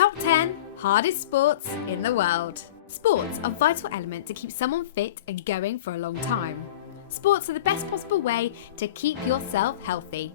Top 10 hardest sports in the world. Sports are a vital element to keep someone fit and going for a long time. Sports are the best possible way to keep yourself healthy.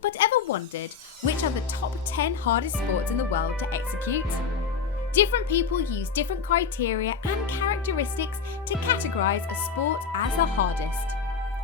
But ever wondered which are the top 10 hardest sports in the world to execute? Different people use different criteria and characteristics to categorise a sport as the hardest.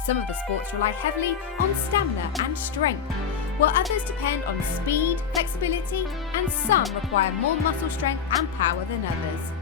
Some of the sports rely heavily on stamina and strength, while others depend on speed, flexibility, and some require more muscle strength and power than others.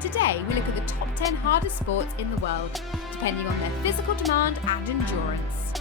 Today, we look at the top 10 hardest sports in the world, depending on their physical demand and endurance.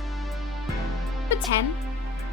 Number 10.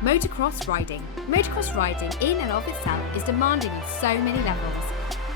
Motocross riding. Motocross riding in and of itself is demanding on so many levels.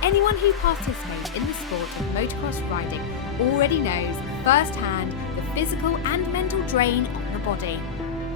Anyone who participates in the sport of motocross riding already knows firsthand the physical and mental drain on the body.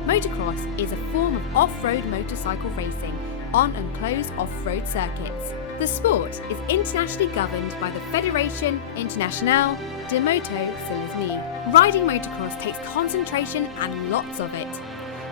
Motocross is a form of off-road motorcycle racing on enclosed off-road circuits. The sport is internationally governed by the Fédération Internationale de Motociclisme. Riding motocross takes concentration and lots of it.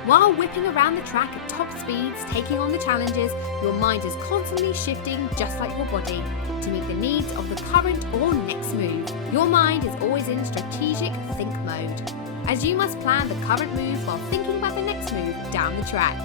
While whipping around the track at top speeds, taking on the challenges, your mind is constantly shifting just like your body to meet the needs of the current or next move. Your mind is always in strategic think mode, as you must plan the current move while thinking about the next move down the track.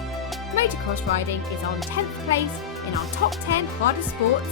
Motocross riding is on 10th place in our top 10 hardest sports.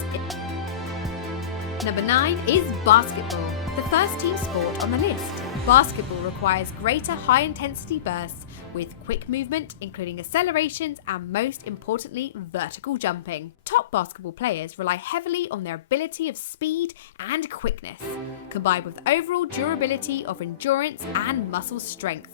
Number 9 is basketball, the first team sport on the list. Basketball requires greater high-intensity bursts with quick movement, including accelerations and, most importantly, vertical jumping. Top basketball players rely heavily on their ability of speed and quickness, combined with overall durability of endurance and muscle strength.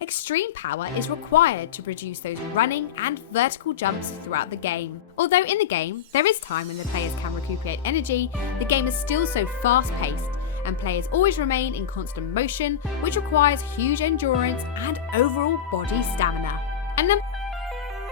Extreme power is required to produce those running and vertical jumps throughout the game. Although in the game, there is time when the players can recuperate energy, the game is still so fast-paced, and players always remain in constant motion, which requires huge endurance and overall body stamina. And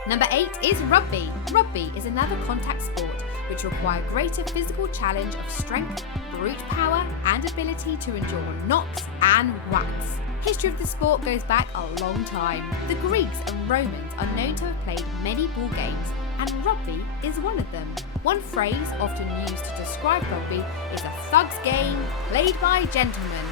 number 8 is rugby. Rugby is another contact sport which requires greater physical challenge of strength, brute power, and ability to endure knocks and whacks. History of the sport goes back a long time. The Greeks and Romans are known to have played many ball games, and rugby is one of them. One phrase often used to describe rugby is a thug's game played by gentlemen.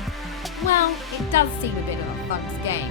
Well, it does seem a bit of a thug's game.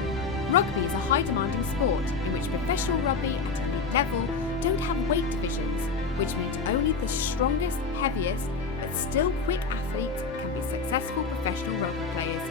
Rugby is a high-demanding sport in which professional rugby at elite level don't have weight divisions, which means only the strongest, heaviest, but still quick athletes can be successful professional rugby players.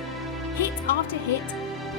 Hit after hit,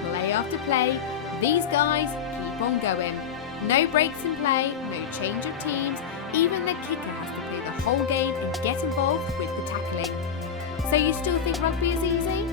play after play, these guys keep on going. No breaks in play, no change of teams, even the kicker has to play the whole game and get involved with the tackling. So you still think rugby is easy?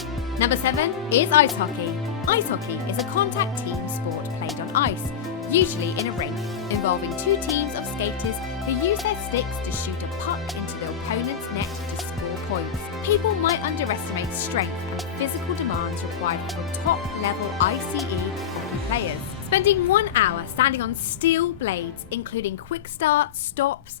Number 7 is ice hockey. Ice hockey is a contact team sport played on ice, usually in a rink, involving two teams of skaters who use their sticks to shoot a puck into the opponent's net to score points. People might underestimate strength and physical demands required from top-level ICE hockey players. Spending 1 hour standing on steel blades, including quick starts, stops,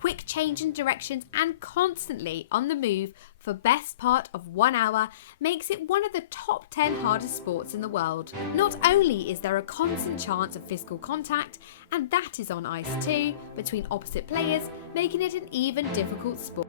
quick change in directions, and constantly on the move for best part of 1 hour makes it one of the top 10 hardest sports in the world. Not only is there a constant chance of physical contact, and that is on ice too, between opposite players, making it an even difficult sport.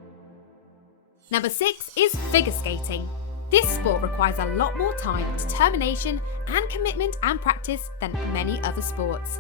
Number 6 is figure skating. This sport requires a lot more time, determination, and commitment and practice than many other sports.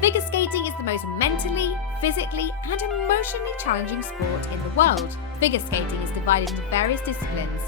Figure skating is the most mentally, physically, and emotionally challenging sport in the world. Figure skating is divided into various disciplines.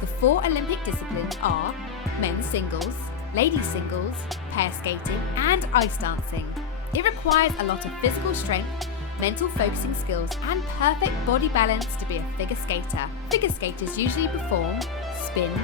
The 4 Olympic disciplines are men's singles, ladies singles, pair skating, and ice dancing. It requires a lot of physical strength, mental focusing skills, and perfect body balance to be a figure skater. Figure skaters usually perform spins,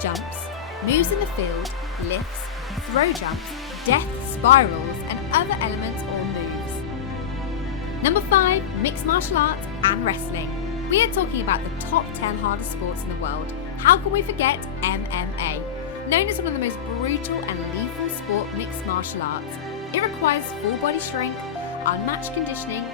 jumps, moves in the field, lifts, throw jumps, death spirals, and other elements or moves. Number 5, mixed martial arts and wrestling. We are talking about the top 10 hardest sports in the world. How can we forget MMA? Known as one of the most brutal and lethal sport mixed martial arts, it requires full body strength, unmatched conditioning,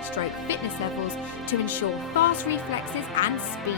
fitness levels to ensure fast reflexes and speed.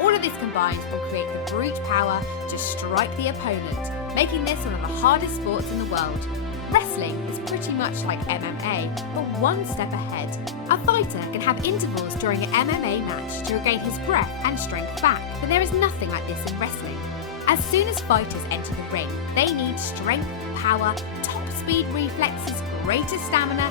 All of this combined will create the brute power to strike the opponent, making this one of the hardest sports in the world. Wrestling is pretty much like MMA, but one step ahead. A fighter can have intervals during an MMA match to regain his breath and strength back, but there is nothing like this in wrestling. As soon as fighters enter the ring, they need strength, power, top speed reflexes, greater stamina,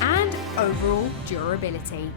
and overall durability.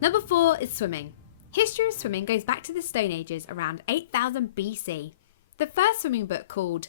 Number 4 is swimming. History of swimming goes back to the Stone Ages around 8000 BC. The first swimming book, called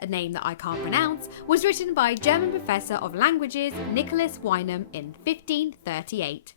a name that I can't pronounce, was written by German professor of languages Nicholas Wynham in 1538.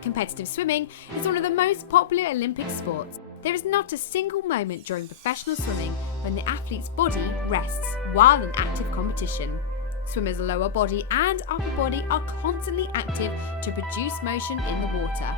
Competitive swimming is one of the most popular Olympic sports. There is not a single moment during professional swimming when the athlete's body rests while in active competition. Swimmers' lower body and upper body are constantly active to produce motion in the water,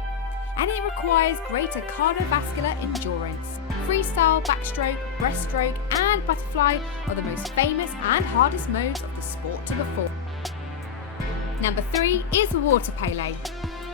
and it requires greater cardiovascular endurance. Freestyle, backstroke, breaststroke, and butterfly are the most famous and hardest modes of the sport to perform. Number 3 is water polo.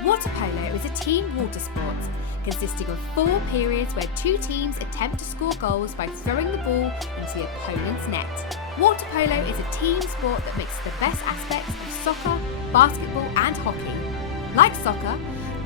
Water polo is a team water sport consisting of 4 periods where 2 teams attempt to score goals by throwing the ball into the opponent's net. Water polo is a team sport that mixes the best aspects of soccer, basketball, and hockey. Like soccer,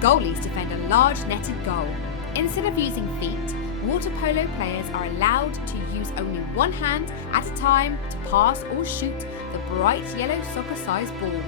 goalies defend a large netted goal. Instead of using feet, water polo players are allowed to use only one hand at a time to pass or shoot the bright yellow soccer-sized ball.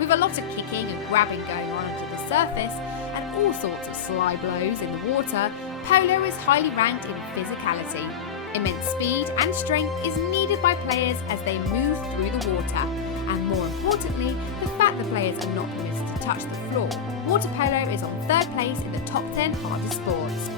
With a lot of kicking and grabbing going on under the surface and all sorts of sly blows in the water, polo is highly ranked in physicality. Immense speed and strength is needed by players as they move through the water, and more importantly, the fact that players are not permitted to touch the floor. Water polo is on 3rd place in the top 10 hardest sports.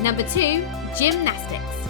Number 2, gymnastics.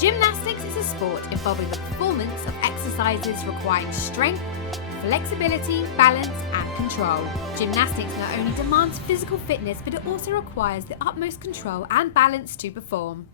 Gymnastics is a sport involving the performance of exercises requiring strength, flexibility, balance, and control. Gymnastics not only demands physical fitness, but it also requires the utmost control and balance to perform.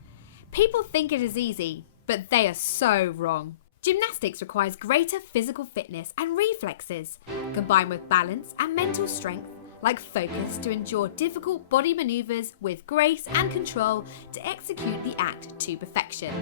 People think it is easy, but they are so wrong. Gymnastics requires greater physical fitness and reflexes, combined with balance and mental strength, like focus to endure difficult body maneuvers with grace and control to execute the act to perfection.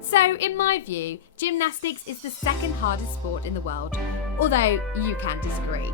So, in my view, gymnastics is the 2nd hardest sport in the world, although you can disagree.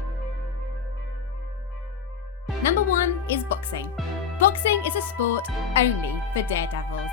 Number 1 is boxing. Boxing is a sport only for daredevils.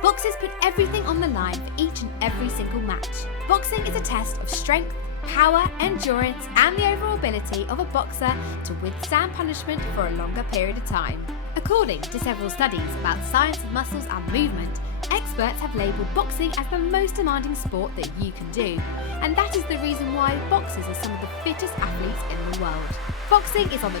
Boxers put everything on the line for each and every single match. Boxing is a test of strength, power, endurance, and the overall ability of a boxer to withstand punishment for a longer period of time. According to several studies about science of muscles and movement, experts have labelled boxing as the most demanding sport that you can do, and that is the reason why boxers are some of the fittest athletes in the world. Boxing is on the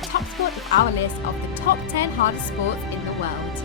top spot of our list of the top 10 hardest sports in the world.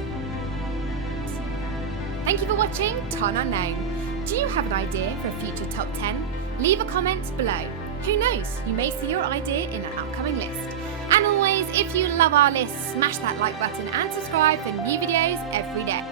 Thank you for watching Ton Unknown. Do you have an idea for a future top 10? Leave a comment below. Who knows, you may see your idea in an upcoming list. And always, if you love our list, smash that like button and subscribe for new videos every day.